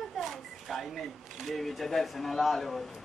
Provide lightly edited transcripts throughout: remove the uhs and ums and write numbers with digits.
करतायस? काही नाही, देवीच्या दर्शनाला आलो होतो.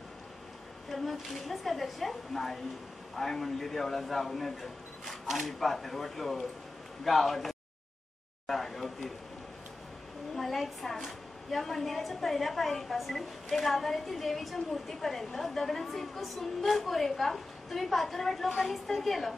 तर मग घेतलंस का दर्शन? नाही, आई म्हणली देवळात जाऊन येतं. आम्ही पाथरवटलो गावाच्या रागवती. मला एक सांग, या मंदिराच्या पहिल्या पायरीपासून ते गाभाऱ्यातील देवीच्या मूर्तीपर्यंत दगडांचं इतकं सुंदर कोरीव काम तुम्ही पाथरवट लोकांनीच तर केलं.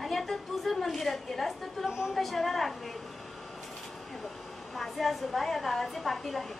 आणि आता तू जर मंदिरात गेलास तर तुला कोण कशाला रागवेल? हे बघ, माझे आजोबा या गावाचे पाटील आहेत.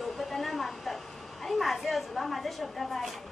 लोक त्यांना मानतात आणि माझे आजोबा माझ्या शब्दाबाहेर आहेत.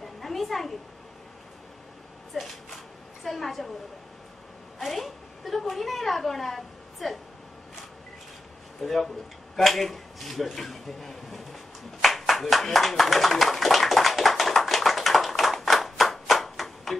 त्यांना मी सांगेन. चल चल माझ्या बरोबर. अरे तुला कोणी नाही रागवणार. चल.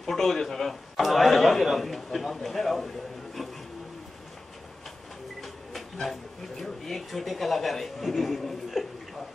फोटो होते सगळं. एक छोटे कलाकार आहे.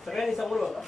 सगळ्यांनी समोर बघा.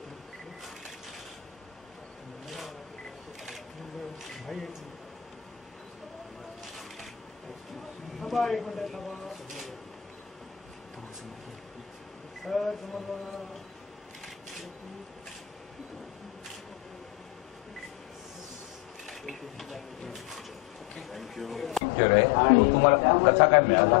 पिक्चर आहे, तुम्हाला कसा काय मिळाला?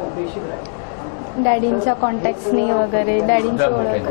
डॅडींच्या कॉन्टॅक्ट्सनी वगैरे, डॅडींची ओळख,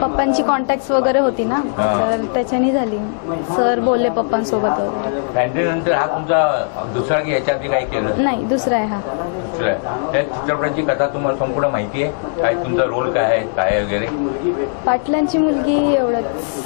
पप्पांची कॉन्टॅक्ट्स वगैरे होती ना, तर त्याच्यानी झाली. सर बोलले पप्पांसोबत वगैरे. फॅन्ड्रीनंतर हा तुमचा दुसरा की याच्या आधी काय केलं? नाही, दुसरा आहे हा. दुसरा आहे. त्या चित्रपटाची कथा तुम्हाला संपूर्ण माहिती आहे? काय तुमचा रोल काय आहे, काय वगैरे? पाटलांची मुलगी एवढंच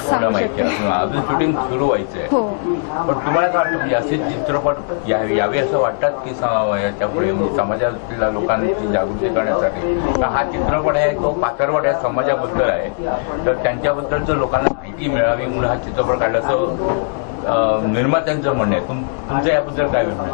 सांगू माहिती शकते. आहे. अजून शूटिंग सुरू व्हायचंय. हो. पण तुम्हाला काय वाटतं, म्हणजे असे चित्रपट यावे असं वाटतात की याच्यापुढे म्हणजे समाजातल्या लोकांची जागृती करण्यासाठी? हा चित्रपट आहे तो पाथरवट या समाजाबद्दल आहे, तर त्यांच्याबद्दलचं लोकांना माहिती मिळावी म्हणून हा चित्रपट काढला असं निर्मात्यांचं म्हणणं आहे. तुमचं याबद्दल काय म्हणणं आहे?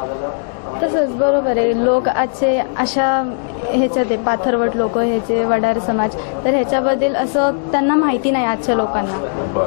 तसंच बरोबर आहे. लोक आजचे अशा ह्याच्यात पाथरवट लोक, ह्याचे वडार समाज, तर ह्याच्याबद्दल असं त्यांना माहिती नाही आजच्या लोकांना.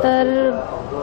तर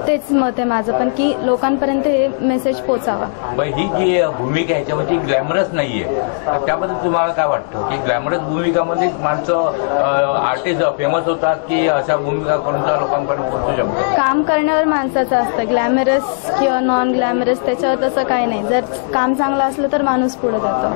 तेच मत आहे माझं पण, की लोकांपर्यंत हे मेसेज पोचावा. ही जी भूमिका ह्याच्यामध्ये ग्लॅमरस नाहीये, तर त्याबद्दल तुम्हाला काय वाटतं की ग्लॅमरस भूमिकामध्ये माणसं आर्टिस्ट फेमस होतात की अशा भूमिका करून लोकांपर्यंत पोहोचू शकतात? काम करण्यावर माणसाचं असतं. ग्लॅमरस किंवा नॉन ग्लॅमरस त्याच्यावर तसं काही नाही. जर काम चांगलं असलं तर माणूस पुढे जातो.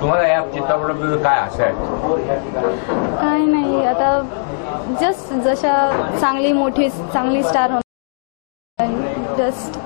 तुम्हाला या चित्रपटाबद्दल काय आशा आहे? काय नाही, आता जस्ट जशा चांगली मोठी चांगली स्टार होणार, जस्ट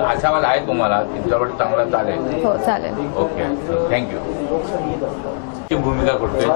आशावाद आहे तुम्हाला? चित्रपट चांगला चालेल? हो चालेल. Okay, thank you. भूमिका करतोय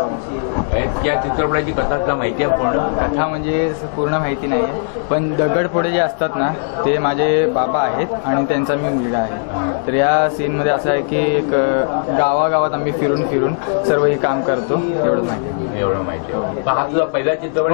या चित्रपटाची कथा तुला माहिती आहे पूर्ण? कथा म्हणजे पूर्ण माहिती नाही आहे, पण दगडफोडे जे असतात ना ते माझे बाबा आहेत आणि त्यांचा मी मुलगा आहे. तर या सीनमध्ये असं आहे की एक गावागावात आम्ही फिरून फिरून सर्व हे काम करतो. एवढंच माहिती आहे. एवढं माहिती आहे. हा तुझा पहिला चित्रपट?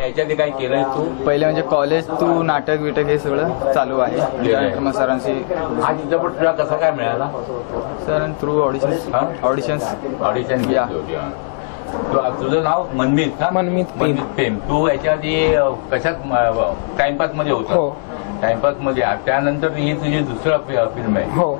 याच्यात काय केलंय तू? पहिले म्हणजे कॉलेज टू नाटक विटक हे सगळं चालू आहे. त्यानंतर मग सरांशी. हा चित्रपट तुला कसा काय मिळाला? सर थ्रू ऑडिशन या. तुझं नाव मनमीत का? मनमीत प्रेम. तू याच्या आधी कशात टाइमपास मध्ये होता? टाइमपास मध्ये. त्यानंतर ही तुझी दुसरं फिल्म आहे? हो.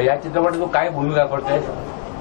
या चित्रपटात तू काय भूमिका करतोय?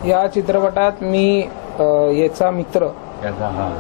या चित्रपटात मी याचा मित्र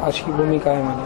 अशी भूमिका आहे माझी.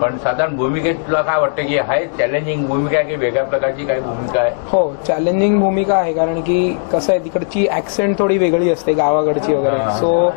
पण साधारण भूमिकेत तुला काय वाटतं की हाय चॅलेंजिंग भूमिका आहे की वेगळ्या प्रकारची काही भूमिका आहे? हो, चॅलेंजिंग भूमिका आहे, कारण की कसं आहे तिकडची ऍक्सेंट थोडी वेगळी असते गावाकडची वगैरे. सो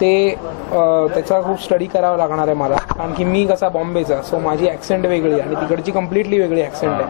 ते त्याचा खूप स्टडी करावा लागणार आहे मला, कारण की मी कसा बॉम्बेचा, सो माझी ऍक्सेंट वेगळी आणि तिकडची कम्प्लिटली वेगळी ऍक्सेंट आहे.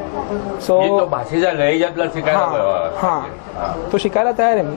सो भाषेचा लहेजातला शिकायला हा तो शिकायला तयार आहे मी.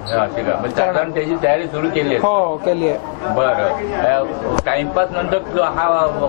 साधारण त्याची तयारी सुरू केली आहे? हो, केली आहे. बरं. टाइमपास नंतर हा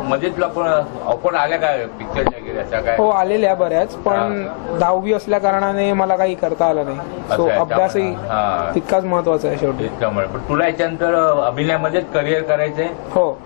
मध्ये तुला पण ऑफर आल्या काय पिक्चरच्या वगैरे अशा काय? हो, आलेल्या बऱ्याच, पण 10वी असल्या कारणाने मला काही करता आलं नाही. सो अभ्यासही तितकाच महत्वाचा आहे शेवटी. त्यामुळे पण तुला याच्यानंतर अभिनयामध्येच करिअर करायचंय? हो.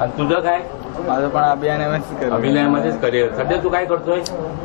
आणि तुझं काय? माझं पण अभिनयामध्येच करिअर. सध्या तू काय करतोय?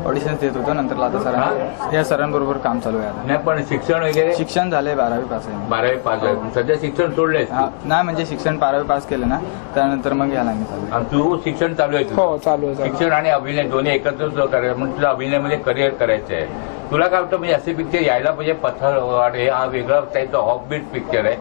ऑडिशन देत होतो. नंतर आता या सरांबरोबर काम चालू आहे. नाही, पण शिक्षण वगैरे? शिक्षण झालंय, 12वी पास आहे. 12वी पास आहे. सध्या शिक्षण सोडलंय? नाही, म्हणजे शिक्षण 12वी पास केलं ना, त्यानंतर मग याला मी चालू. आणि तू शिक्षण चालू आहे? हो, चालू आहे. शिक्षण आणि अभिनय दोन्ही एकत्र करायचं म्हणून तुला अभिनयामध्ये करिअर करायचं आहे. तुला काय वाटतं म्हणजे असे पिक्चर यायला पाहिजे? पथरवाट हे हा वेगळा टाईपचा ऑफबीट पिक्चर आहे,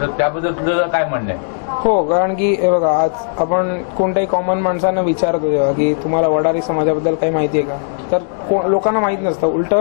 तर त्याबद्दल तुझं काय म्हणणं आहे? हो, कारण की हे बघा, आज आपण कोणत्याही कॉमन माणसांना विचारतो जेव्हा की तुम्हाला वडारी समाजाबद्दल काही माहिती आहे का, तर लोकांना माहित नसतं. उलट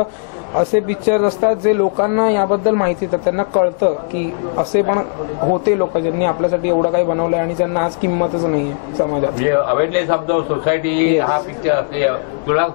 असे पिक्चर असतात जे लोकांना याबद्दल माहिती तर त्यांना कळतं की असे पण होते लोक ज्यांनी आपल्यासाठी एवढं काही बनवलंय आणि त्यांना आज किंमतच नाहीये समाजात. म्हणजे अवेअरनेस ऑफ द सोसायटी हा पिक्चर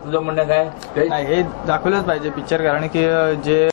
तुझं म्हणणं काय? नाही, हे दाखवलंच पाहिजे पिक्चर, कारण की जे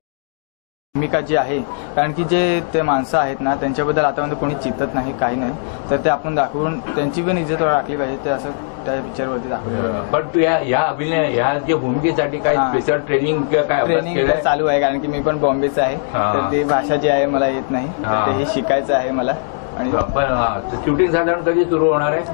भूमिका जी आहे, कारण की जे ते माणसं आहेत ना त्यांच्याबद्दल आतापर्यंत कोणी चिंतत नाही, काही नाही, तर ते आपण दाखवून त्यांची पण इज्जत राखली पाहिजे. ते असं त्या पिक्चरवरती दाखवलं. पण तू या अभिनय ह्या जे भूमिकेसाठी काय स्पेशल ट्रेनिंग किंवा काय अभ्यास ट्रेनिंग केलंय? चालू आहे, कारण की मी पण बॉम्बेचा आहे, तर ती भाषा जी आहे मला येत नाही, तर ते हे शिकायचं आहे मला. आणि पण शूटिंग साधारण कधी सुरू होणार आहे?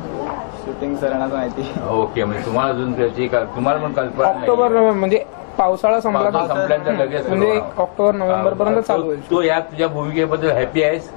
शूटिंग सरांनाच माहिती. ओके, म्हणजे तुम्हाला अजून त्याची तुम्हाला पण कल्पना नाही. ऑक्टोबर म्हणजे पावसाळा संपल्यानंतर लगेच सुरू म्हणजे होणार. ऑक्टोबर नोव्हेंबर पर्यंत चालू होईल. तू या तुझ्या भूमिकेबद्दल हॅपी आहेस?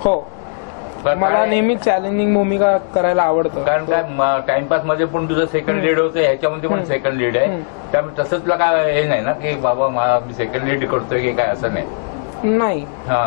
हो, पण मला काय- नेहमीच चॅलेंजिंग भूमिका करायला आवडतं. कारण काय टाइमपास मध्ये पण तुझं सेकंड लीड होतं, ह्याच्यामध्ये पण सेकंड लीड आहे, त्यामुळे तसं तुला काय हे नाही ना की बाबा मी सेकंड लीड करतोय की काय, असं नाही. नाही. हा,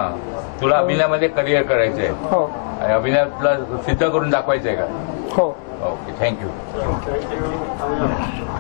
तुला अभिनयामध्ये करिअर करायचंय हो आणि अभिनय तुला सिद्ध करून दाखवायचंय का? हो. Okay, thank you.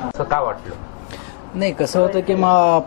असं का वाटलं? नाही, कसं होतं की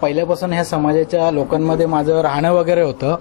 पहिल्यापासून ह्या समाजाच्या लोकांमध्ये माझं राहणं वगैरे होतं,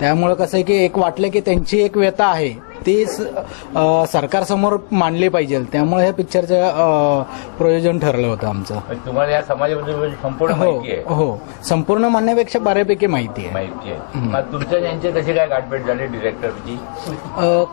त्यामुळं कसं आहे की एक वाटलं की त्यांची एक व्यथा आहे ती सरकारसमोर मांडली पाहिजे, त्यामुळे ह्या पिक्चरचं प्रयोजन ठरलं होतं आमचं. तुम्हाला या समाजाबद्दल संपूर्ण माहिती आहे? हो, संपूर्ण म्हणण्यापेक्षा बऱ्यापैकी माहिती आहे. मग तुमच्या त्यांचे कसे काय गाठभेट झाले डिरेक्टरची?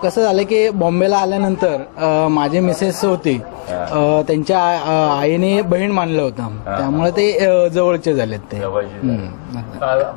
कसं झालं की बॉम्बेला आल्यानंतर माझी मिसेस होती, त्यांच्या आईने बहीण मानलं होतं, त्यामुळे ते जवळचे झालेत ते.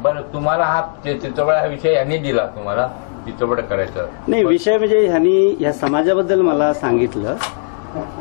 बरं, तुम्हाला हा चित्रपट हा विषय यांनी दिला तुम्हाला चित्रपट करायचा? नाही, विषय म्हणजे ह्यांनी ह्या समाजाबद्दल मला सांगितलं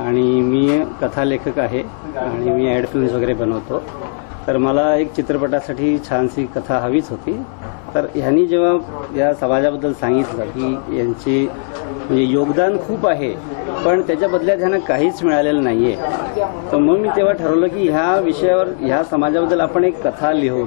आणि मी कथालेखक आहे आणि मी ॲड फिल्म्स वगैरे बनवतो, तर मला एक चित्रपटासाठी छानशी कथा हवीच होती. तर ह्यांनी जेव्हा या समाजाबद्दल सांगितलं की यांचे म्हणजे योगदान खूप आहे पण त्याच्या बदल्यात ह्यांना काहीच मिळालेलं नाहीये, तर मग मी तेव्हा ठरवलं की ह्या विषयावर ह्या समाजाबद्दल आपण एक कथा लिहू.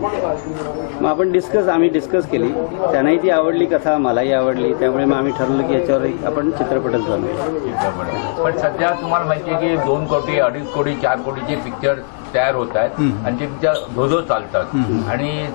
मग आम्ही डिस्कस केली, त्यांनाही ती आवडली कथा, मलाही आवडली, त्यामुळे मग आम्ही ठरवलं की याच्यावर आपण चित्रपटच बनवू. पण सध्या तुम्हाला माहिती आहे की 2 कोटी 2.5 कोटी 4 कोटीचे पिक्चर तयार होत आहेत आणि ते पिक्चर धोधो चालतात आणि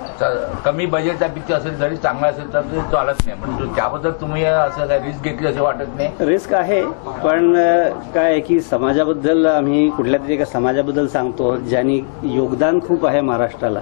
कमी बजेटचा पिक्चर असेल जरी चांगला असेल तर ते चालत नाही. म्हणजे त्याबद्दल तुम्ही असं काय रिस्क घेतली असं वाटत नाही? रिस्क आहे, पण काय आहे की समाजाबद्दल आम्ही कुठल्या तरी एका समाजाबद्दल सांगतो ज्यांनी योगदान खूप आहे महाराष्ट्राला,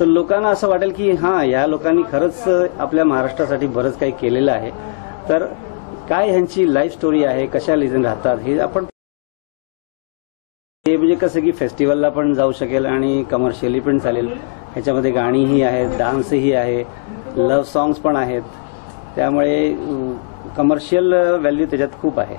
तर लोकांना असं वाटेल की हां, या लोकांनी खरंच आपल्या महाराष्ट्रासाठी बरंच काही केलेलं आहे. तर काय ह्यांची लाईफ स्टोरी आहे, कशा लिजन राहतात हे आपण म्हणजे कसं की फेस्टिवलला पण जाऊ शकेल आणि कमर्शियली पण चालेल. ह्याच्यामध्ये गाणीही आहेत, डान्सही आहे, लव्ह सॉंग्स पण आहेत, त्यामुळे कमर्शियल व्हॅल्यू त्याच्यात खूप आहे.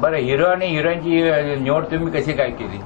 बरं, हिरो आणि हिरोईनची निवड तुम्ही कशी काय केली?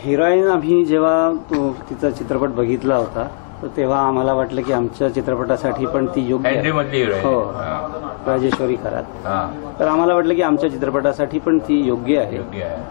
हिरोईन आम्ही जेव्हा तिचा चित्रपट बघितला होता तर तेव्हा आम्हाला वाटलं की आमच्या चित्रपटासाठी पण ती योग्य आहे. मधली हिरोईन? हो, राजेश्वरी खरात. तर आम्हाला वाटलं की आमच्या चित्रपटासाठी पण ती योग्य आहे,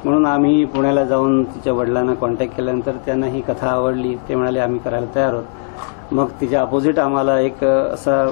म्हणून आम्ही पुण्याला जाऊन तिच्या वडिलांना कॉन्टॅक्ट केल्यानंतर त्यांना ही कथा आवडली, ते म्हणाले आम्ही करायला तयार आहोत. मग तिच्या अपोजिट आम्हाला एक असा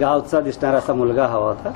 गावचा दिसणारा असा मुलगा हवा होता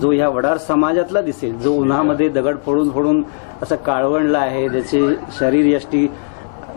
जो ह्या वडार समाजातला दिसेल, जो उन्हामध्ये दगड फोडून फोडून असं काळवणला आहे, ज्याचे शरीर यष्टी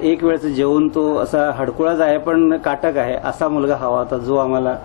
एक वेळचं जेवून तो असा हडकुळाच आहे पण काटक आहे, असा मुलगा हवा होता जो आम्हाला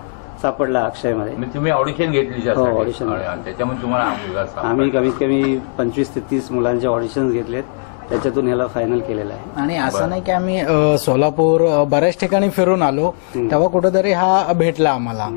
सापडला अक्षयमध्ये. तुम्ही ऑडिशन घेतली? हो, ऑडिशन. त्याच्यामुळे तुम्हाला आम्ही कमीत कमी 25 ते 30 मुलांचे ऑडिशन घेतलेत, त्याच्यातून ह्याला फायनल केलेलं आहे. आणि असं नाही की आम्ही सोलापूर बऱ्याच ठिकाणी फिरून आलो तेव्हा कुठेतरी हा भेटला आम्हाला.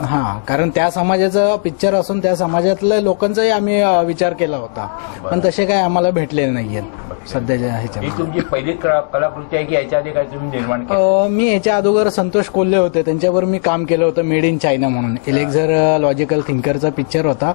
हा, कारण त्या समाजाचं पिक्चर असून त्या समाजातल्या लोकांचाही आम्ही विचार केला होता, पण तसे काय आम्हाला भेटले नाहीयेत सध्याच्या ह्याच्या. तुमची पहिली कलाकृती आहे की याच्या आधी काय तुम्ही निर्माण केलं? मी याच्या अगोदर संतोष कोल्हे होते, त्यांच्यावर मी काम केलं होतं, मेड इन चायना म्हणून इलेक्झर लॉजिकल थिंकरचा पिक्चर होता,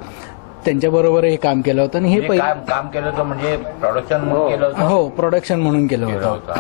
त्यांच्याबरोबरही काम केलं होतं. आणि हे काम केलं होतं म्हणजे प्रोडक्शन म्हणून केलं होतं? हो, प्रोडक्शन म्हणून केलं होतं.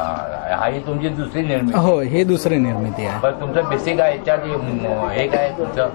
हा, ही तुमची दुसरी निर्मिती? हो, हे दुसरी निर्मिती आहे. पण तुमचं बेसिक आहे याच्यात हे काय तुमचं?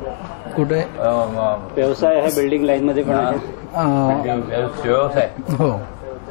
कुठे व्यवसाय आहे? बिल्डिंग लाईन मध्ये पण व्यवसाय? हो,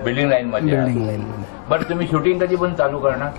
बिल्डिंग लाईन मध्ये. Building line. बरं, तुम्ही शूटिंग कधी पण चालू करणार?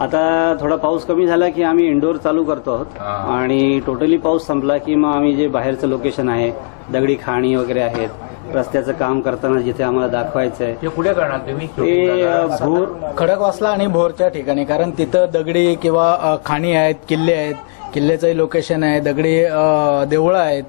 आता थोडा पाऊस कमी झाला की आम्ही इंडोर चालू करतो आहोत आणि टोटली पाऊस संपला की मग आम्ही जे बाहेरचं लोकेशन आहे, दगडी खाणी वगैरे आहेत, रस्त्याचं काम करताना जिथे आम्हाला दाखवायचं आहे ते कुठे करणार तुम्ही? ते भोर खडकवासला आणि भोरच्या ठिकाणी, कारण तिथं दगडी किंवा खाणी आहेत, किल्ले आहेत, किल्ल्याचंही लोकेशन आहे, दगडी देवळं आहेत,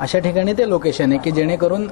अशा ठिकाणी ते लोकेशन आहे की जेणेकरून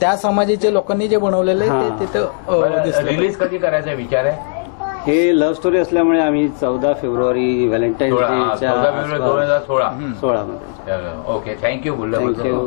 त्या समाजाच्या लोकांनी जे बनवलेलं आहे ते तिथं दिसतं. रिलीज कधी करायचा विचार आहे? हे लव्ह स्टोरी असल्यामुळे आम्ही 14 फेब्रुवारी व्हॅलेंटाईन्स डेच्या 14 फेब्रुवारी 2016. 16 मध्ये. Okay, thank you. Thank you.